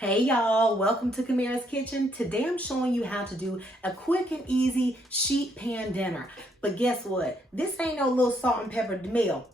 Hey y'all, welcome to Kamira's Kitchen. Today I'm showing you how to do a quick and easy sheet pan dinner. But guess what? This ain't no little salt and pepper meal.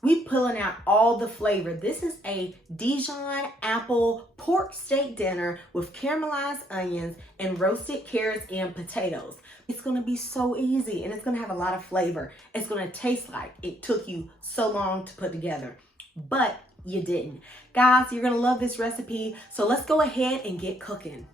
We pulling out all the flavor. This is a Dijon apple pork steak dinner with caramelized onions and roasted carrots and potatoes. It's gonna be so easy and it's gonna have a lot of flavor. It's gonna taste like it took you so long to put together, but you didn't. Guys, you're gonna love this recipe, so let's go ahead and get cooking.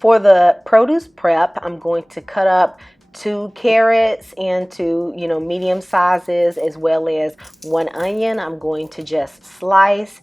For the produce prep, I'm going to cut up 2 carrots into, medium sizes, as well as 1 onion. I'm going to just slice.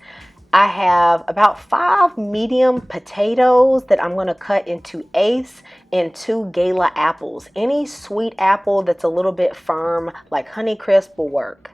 I have about 5 medium potatoes that I'm going to cut into eighths, and 2 gala apples. Any sweet apple that's a little bit firm, like Honeycrisp, will work.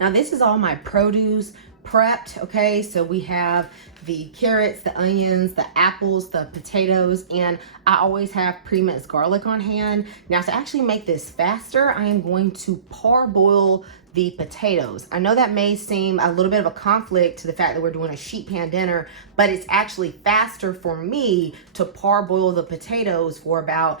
Now this is all my produce prepped, okay? So we have the carrots, the onions, the apples, the potatoes, and I always have pre-minced garlic on hand. Now to actually make this faster, I am going to parboil the potatoes. I know that may seem a little bit of a conflict to the fact that we're doing a sheet pan dinner, but it's actually faster for me to parboil the potatoes for about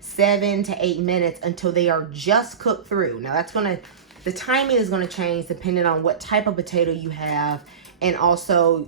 7 to 8 minutes until they are just cooked through. Now the timing is going to change depending on what type of potato you have and also,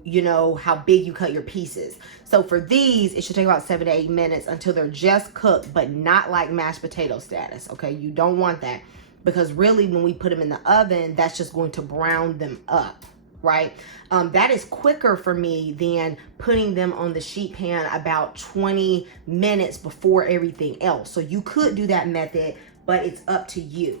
how big you cut your pieces. So for these, it should take about 7 to 8 minutes until they're just cooked, but not like mashed potato status, okay? You don't want that because really when we put them in the oven, that's just going to brown them up, right? That is quicker for me than putting them on the sheet pan about 20 minutes before everything else. So you could do that method, but it's up to you.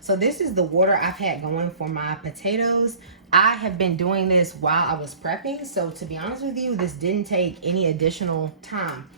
So this is the water I've had going for my potatoes. I have been doing this while I was prepping. So to be honest with you, this didn't take any additional time.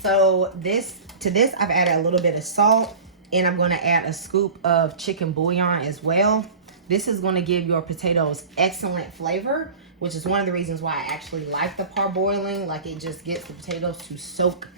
So to this, I've added a little bit of salt, and I'm gonna add a scoop of chicken bouillon as well. This is gonna give your potatoes excellent flavor, which is one of the reasons why I actually like the parboiling. Like, it just gets the potatoes to soak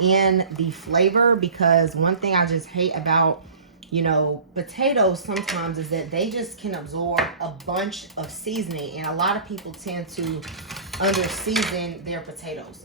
in the flavor, because one thing I just hate about potatoes sometimes is that they just can absorb a bunch of seasoning, and a lot of people tend to under season their potatoes.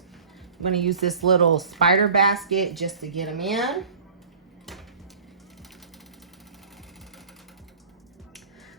I'm going to use this little spider basket just to get them in.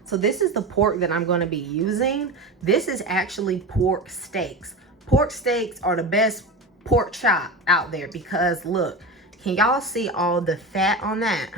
So this is the pork that I'm going to be using. This is actually pork steaks. Pork steaks are the best pork chop out there because look, can y'all see all the fat on that?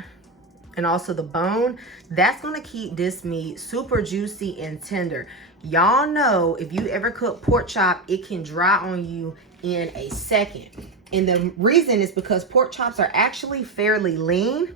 And also the bone. That's gonna keep this meat super juicy and tender. Y'all know if you ever cook pork chop, it can dry on you in a second. And the reason is because pork chops are actually fairly lean.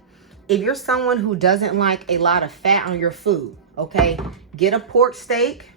If you're someone who doesn't like a lot of fat on your food, okay, get a pork steak,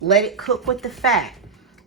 let it cook with the fat.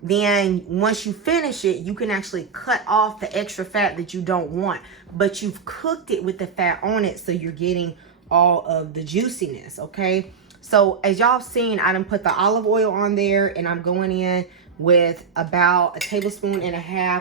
Then once you finish it, you can actually cut off the extra fat that you don't want, but you've cooked it with the fat on it, so you're getting all of the juiciness, okay? So as y'all seen, I done put the olive oil on there, and I'm going in with about 1.5 tablespoons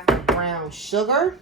of brown sugar.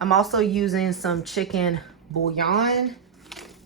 I'm also using some chicken bouillon,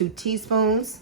2 teaspoons.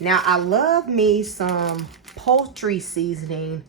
Now I love me some poultry seasoning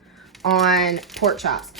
on pork chops.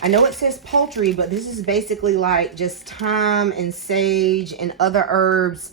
I know it says poultry, but this is basically like just thyme and sage and other herbs,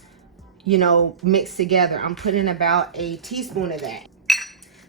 mixed together. I'm putting about 1 teaspoon of that.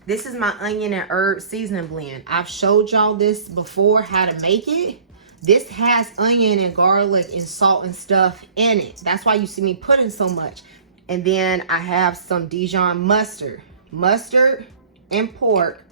This is my onion and herb seasoning blend. I've showed y'all this before, how to make it. This has onion and garlic and salt and stuff in it. That's why you see me putting so much. And then I have some Dijon mustard. Mustard and pork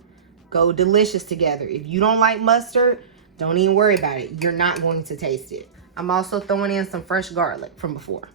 go delicious together. If you don't like mustard, don't even worry about it. You're not going to taste it. I'm also throwing in some fresh garlic from before.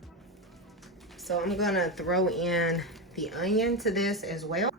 So I'm gonna throw in the onion to this as well.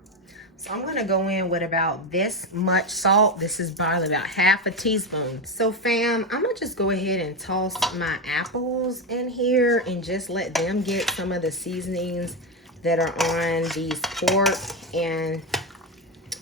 So I'm gonna go in with about this much salt. This is probably about 1/2 teaspoon. So fam, I'm gonna just go ahead and toss my apples in here and just let them get some of the seasonings that are on these pork and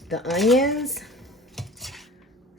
the onions.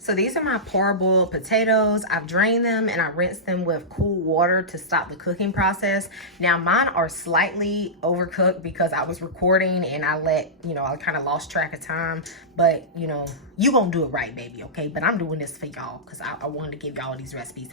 So these are my parboiled potatoes. I've drained them and I rinsed them with cool water to stop the cooking process. Now mine are slightly overcooked because I was recording and I kind of lost track of time. But you gonna do it right, baby, okay? But I'm doing this for y'all because I wanted to give y'all these recipes.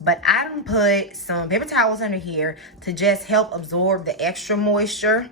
But I done put some paper towels under here to just help absorb the extra moisture.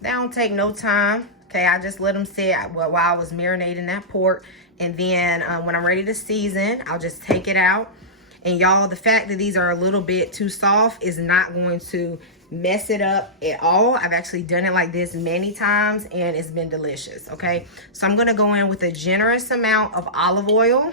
They don't take no time. Okay, I just let them sit while I was marinating that pork. And then when I'm ready to season, I'll just take it out. And y'all, the fact that these are a little bit too soft is not going to mess it up at all. I've actually done it like this many times and it's been delicious, okay? So I'm gonna go in with a generous amount of olive oil.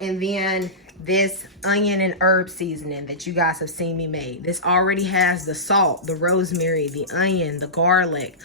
And then this onion and herb seasoning that you guys have seen me make. This already has the salt, the rosemary, the onion, the garlic.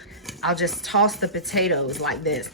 I'll just toss the potatoes like this.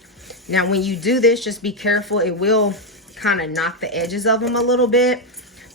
Now, when you do this, just be careful. It will kind of knock the edges of them a little bit,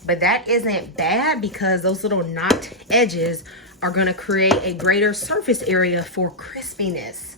but that isn't bad because those little knocked edges are going to create a greater surface area for crispiness.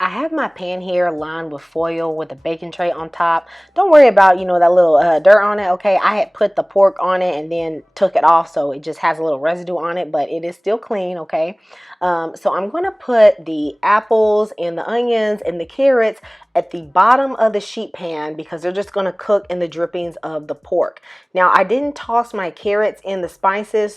I have my pan here lined with foil with a baking tray on top. Don't worry about, that little dirt on it, okay? I had put the pork on it and then took it off, so it just has a little residue on it, but it is still clean, okay? So I'm going to put the apples and the onions and the carrots at the bottom of the sheet pan because they're just going to cook in the drippings of the pork. Now, I didn't toss my carrots in the spices,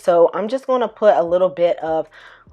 so I'm just going to put a little bit of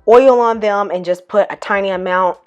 oil on them and just put a tiny amount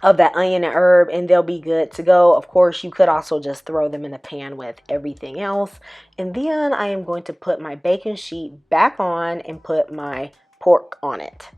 of that onion and herb and they'll be good to go. Of course, you could also just throw them in the pan with everything else. And then I am going to put my baking sheet back on and put my pork on it.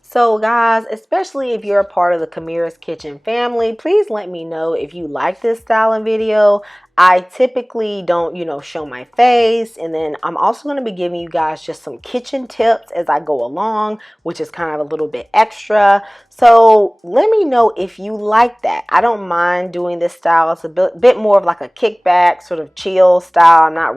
So guys, especially if you're a part of the Kamira's Kitchen family, please let me know if you like this style of video. I typically don't, show my face. And then I'm also going to be giving you guys just some kitchen tips as I go along, which is kind of a little bit extra. So let me know if you like that. I don't mind doing this style. It's a bit more of like a kickback, sort of chill style. I'm not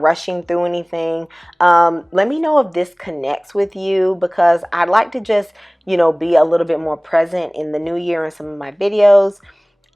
rushing through anything. Let me know if this connects with you because I'd like to just, be a little bit more present in the new year in some of my videos.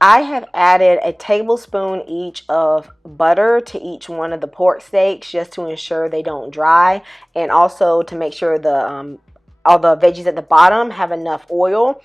I have added a tablespoon each of butter to each one of the pork steaks just to ensure they don't dry and also to make sure all the veggies at the bottom have enough oil.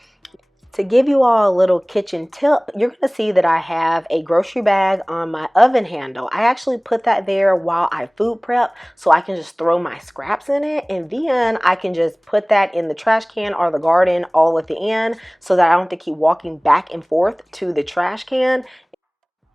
To give you all a little kitchen tip, you're going to see that I have a grocery bag on my oven handle. I actually put that there while I food prep so I can just throw my scraps in it and then I can just put that in the trash can or the garden all at the end so that I don't have to keep walking back and forth to the trash can.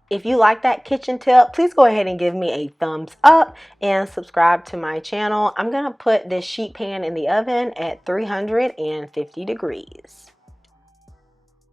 If you like that kitchen tip, please go ahead and give me a thumbs up and subscribe to my channel. I'm going to put this sheet pan in the oven at 350 degrees.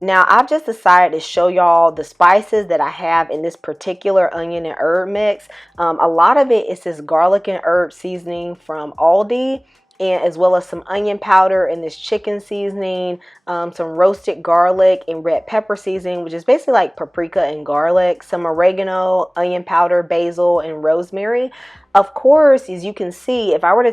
Now, I've just decided to show y'all the spices that I have in this particular onion and herb mix. A lot of it is this garlic and herb seasoning from Aldi, and as well as some onion powder and this chicken seasoning, some roasted garlic and red pepper seasoning, which is basically like paprika and garlic, some oregano, onion powder, basil, and rosemary. Of course, as you can see, if I were to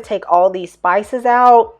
take all these spices out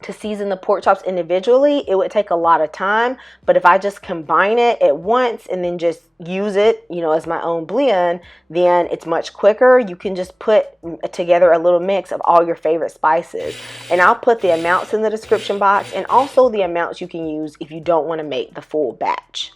to season the pork chops individually, it would take a lot of time. But if I just combine it at once and then just use it, as my own blend, then it's much quicker. You can just put together a little mix of all your favorite spices. And I'll put the amounts in the description box and also the amounts you can use if you don't want to make the full batch.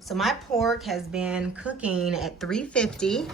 So my pork has been cooking at 350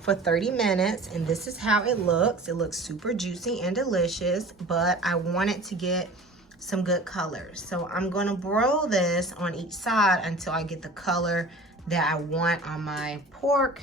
for 30 minutes, and this is how it looks. It looks super juicy and delicious, but I want it to get some good color. So I'm going to broil this on each side until I get the color that I want on my pork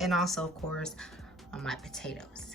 and also, of course, on my potatoes.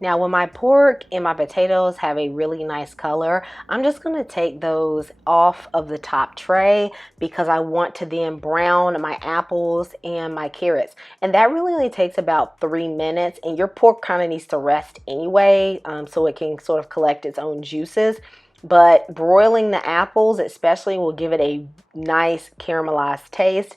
Now, when my pork and my potatoes have a really nice color, I'm just going to take those off of the top tray because I want to then brown my apples and my carrots. And that really only takes about 3 minutes, and your pork kind of needs to rest anyway, so it can sort of collect its own juices. But broiling the apples especially will give it a nice caramelized taste.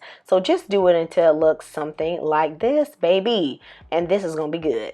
So just do it until it looks something like this, baby. And this is going to be good.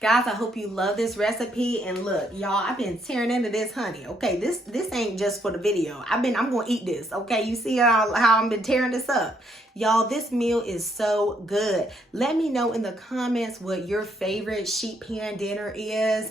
Guys, I hope you love this recipe. And look, y'all, I've been tearing into this honey. Okay, this ain't just for the video. I'm gonna eat this. Okay, you see how I've been tearing this up. Y'all, this meal is so good. Let me know in the comments what your favorite sheet pan dinner is.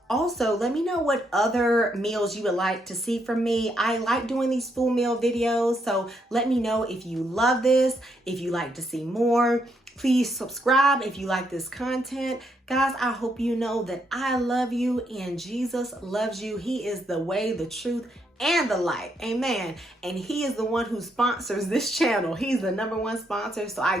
Also, let me know what other meals you would like to see from me. I like doing these full meal videos, so let me know if you love this, if you like to see more. Please subscribe if you like this content. Guys, I hope you know that I love you and Jesus loves you. He is the way, the truth, and the light. Amen. And he is the one who sponsors this channel. He's the #1 sponsor, so I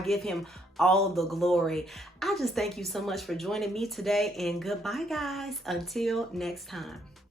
give him all the glory. I just thank you so much for joining me today, and goodbye, guys. Until next time.